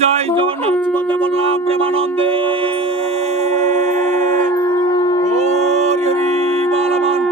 জয় জগন্নাথ সুভদ্রা বলরাম প্রেমানন্দে। হরি হরি বলবান,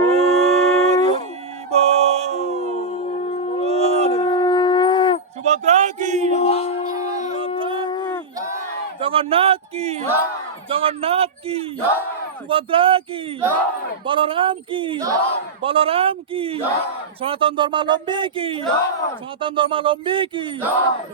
হরি হরি বল। সুভদ্রা কি, জগন্নাথ কি, জগন্নাথ কি, সুভদ্রা কি, বলরাম কি, বলরাম কি, সনাতন ধর্মাবলম্বী কি, সনাতন ধর্মাবলম্বী কি,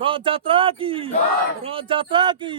রথযাত্রা কি, রথযাত্রা কি,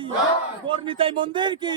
বর্ণিতাই মন্দির কি,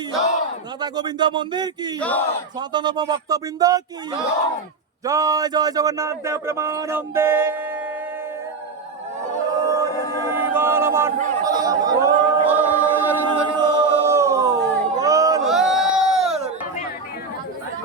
রাধা গোবিন্দ মন্দির কি, সনাতন ধর্ম ভক্তবৃন্দ কি। জয় জয় জগন্নাথ দেব প্রেমানন্দে।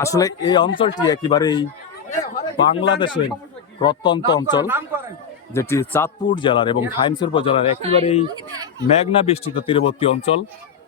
আসলে এই অঞ্চলটি একেবারেই বাংলাদেশের প্রত্যন্ত অঞ্চল, যেটি চাঁদপুর জেলার এবং হাইমসর উপজেলার একেবারেই মেঘনা বেষ্টিত তীরবর্তী অঞ্চল।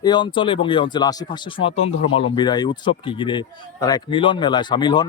এই অঞ্চল এবং এই অঞ্চলের আশেপাশে সনাতন ধর্মাবলম্বীরা এই উৎসবকে ঘিরে তারা এক মিলন মেলায় সামিল হন।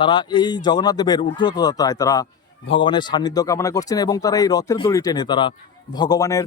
তারা এই জগন্নাথ দেবের উল্টো রথযাত্রায় তারা ভগবানের সান্নিধ্য কামনা করছেন এবং তারা এই রথের দড়ি টেনে তারা ভগবানের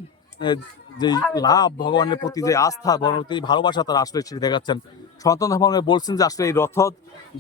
যে লাভ, ভগবানের প্রতি যে আস্থা, ভগবানের প্রতি ভালোবাসা তারা আসলে সেটি দেখাচ্ছেন। সনাতন ধর্ম বলছেন যে আসলে এই রথ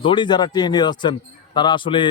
দড়ি যারা টেনে নিয়ে যাচ্ছেন তারা আসলে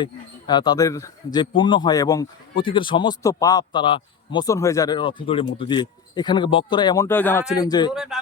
তাদের যে পুণ্য হয় এবং অতীতের সমস্ত পাপ তারা মোচন হয়ে যায় রথের দড়ির মধ্য দিয়ে। এখানে বক্তরা এমনটাও জানাচ্ছিলেন যে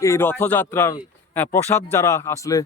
এই রথযাত্রার প্রসাদ যারা আসলে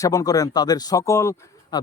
সেবন করেন তাদের সকল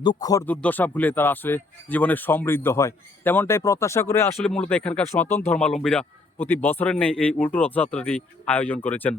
দুঃখ দুর্দশা ভুলে তারা আসলে জীবনে সমৃদ্ধ হয়। তেমনটাই প্রত্যাশা করে আসলে মূলত এখানকার সনাতন ধর্মাবলম্বীরা প্রতি বছরের নেই এই উল্টো রথযাত্রাটি আয়োজন করেছেন।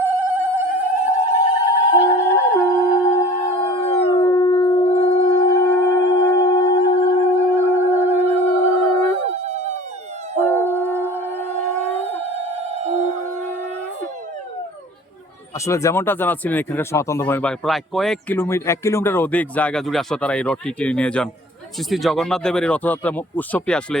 আসলে যেমনটা জানাচ্ছিলেন এখানকার সনাতন ধর্মের প্রায় কয়েক কিলোমিটার 1 কিলোমিটার অধিক জায়গা জুড়ে আসলে তারা এই রথটি টেনে নিয়ে যান। শ্রী শ্রী জগন্নাথ দেবের এই রথযাত্রা উৎসবটি আসলে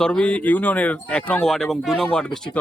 চর্বি ইউনিয়নের 1 নং ওয়ার্ড এবং 2 নং ওয়ার্ড বেষ্টিত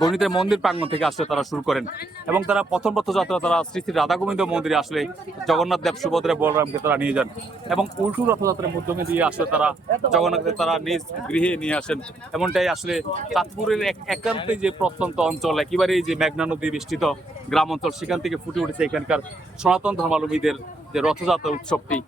গণিতের মন্দির প্রাঙ্গণ থেকে আসলে তারা শুরু করেন এবং তারা প্রথম রথযাত্রা তারা শ্রী শ্রী রাধা গোবিন্দ মন্দিরে আসলে জগন্নাথ দেব সুভদ্রা বলরামকে তারা নিয়ে যান এবং উল্টো রথযাত্রার মাধ্যমে দিয়ে আসলে তারা জগন্নাথকে তারা নিজ গৃহে নিয়ে আসেন। এমনটাই আসলে চাঁদপুরের একান্তে যে প্রত্যন্ত অঞ্চল, একেবারেই যে মেঘনা নদী বেষ্টিত গ্রাম অঞ্চল, সেখান থেকে ফুটে উঠেছে এখানকার সনাতন ধর্মাবলম্বীদের যে রথযাত্রা উৎসবটি।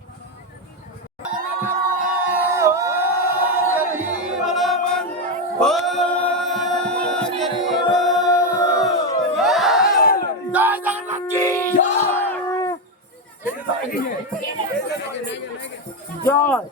জয়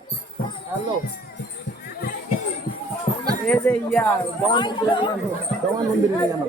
হ্যালো এই যে জগন মন্দিরে গেল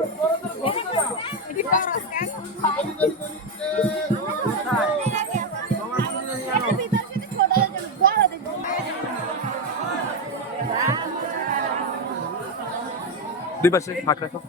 দুই পাশে ফাঁক রাখো।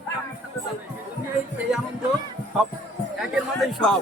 এই আনন্দ সব একের মধ্যেই সব।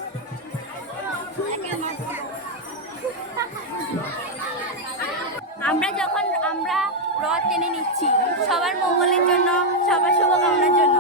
আমরা যখন রথ টেনে নিচ্ছি সবার মঙ্গলের জন্য, সবার শুভকামনার জন্য,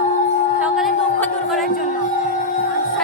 সকলের দুঃখ দূর করার জন্য,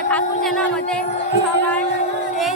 ঠাকুর যেন আমাদের সবার এই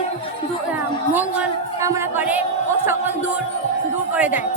মঙ্গল কামনা করে ও সকল দূর করে দেয়।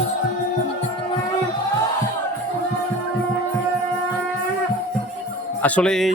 আসলে এই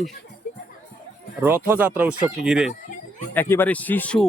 রথযাত্রা উৎসবকে ঘিরে একেবারে শিশু,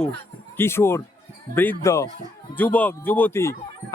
কিশোর, বৃদ্ধ, যুবক, যুবতী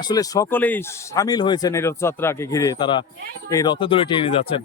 আসলে সকলেই সামিল হয়েছেন এই রথযাত্রাকে ঘিরে। তারা এই রথে দড়ি টেনে যাচ্ছেন।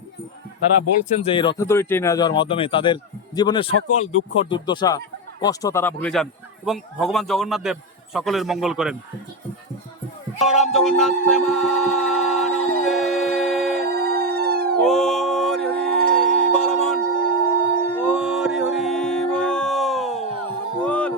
তারা বলছেন যে এই রথে দড়ি টেনে যাওয়ার মাধ্যমে তাদের জীবনের সকল দুঃখ দুর্দশা কষ্ট তারা ভুলে যান এবং ভগবান জগন্নাথ দেব সকলের মঙ্গল করেন। রাম জগন্নাথ প্রেমানন্দে। হরি হরি বলবান, হরি হরি বল।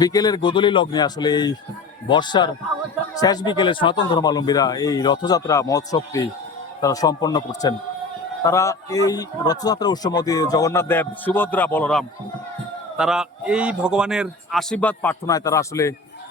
বিকেলের গোধূলি লগ্নে আসলে এই বর্ষার শেষ বিকেলে সনাতন ধর্মাবলম্বীরা এই রথযাত্রা মহোৎসবটি তারা সম্পন্ন করছেন। তারা এই রথযাত্রা উৎসব মধ্যে জগন্নাথ দেব, সুভদ্রা, বলরাম তারা এই ভগবানের আশীর্বাদ প্রার্থনায় তারা আসলে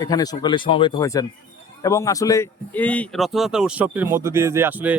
এখানে সকলে সমবেত হয়েছেন। এবং আসলে এই রথযাত্রা উৎসবটির মধ্য দিয়ে যে আসলে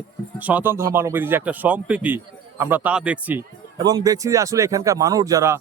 সনাতন ধর্মাবলম্বী যে একটা সম্প্রীতি আমরা তা দেখছি, এবং দেখছি যে আসলে এখানকার মানুষ যারা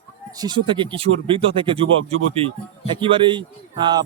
শিশু থেকে কিশোর, বৃদ্ধ থেকে যুবক যুবতী, একেবারেই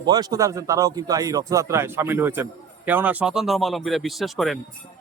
বয়স্ক যারা আছেন তারাও কিন্তু এই রথযাত্রায় সামিল হয়েছেন। কেননা সনাতন ধর্মাবলম্বীরা বিশ্বাস করেন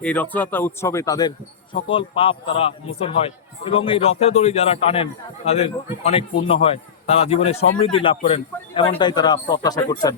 এই রথযাত্রা উৎসবে তাদের সকল পাপ তারা মোচন হয়, এবং এই রথের দড়ি যারা টানেন তাদের অনেক পুণ্য হয়, তারা জীবনে সমৃদ্ধি লাভ করেন, এমনটাই তারা প্রত্যাশা করছেন।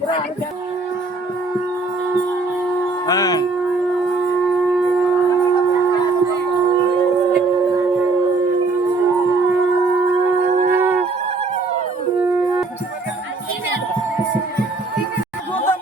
হ্যাঁ,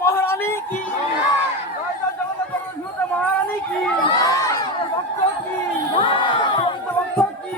মহারানী কি জয় জয় জগন্নাথ মহারানী কি ভক্ত কি ভক্ত কি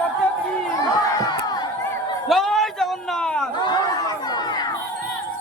ভক্ত কি জয় জগন্নাথ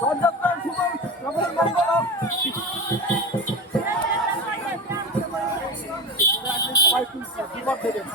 রথযাত্রার শুভ সকল মঙ্গল সবাই বিপদ দেবেন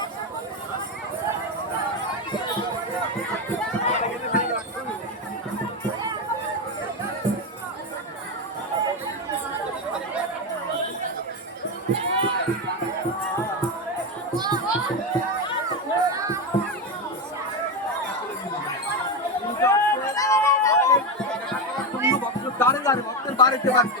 দাঁড়ে দাঁড়ে ভক্তের বাড়িতে বাড়িতে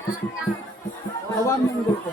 সবার মঙ্গল করো।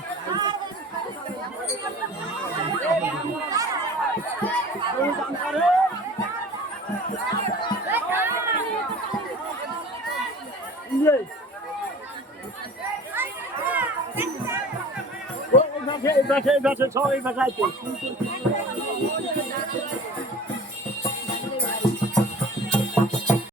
এই ভাষায় সব এই ভাষায়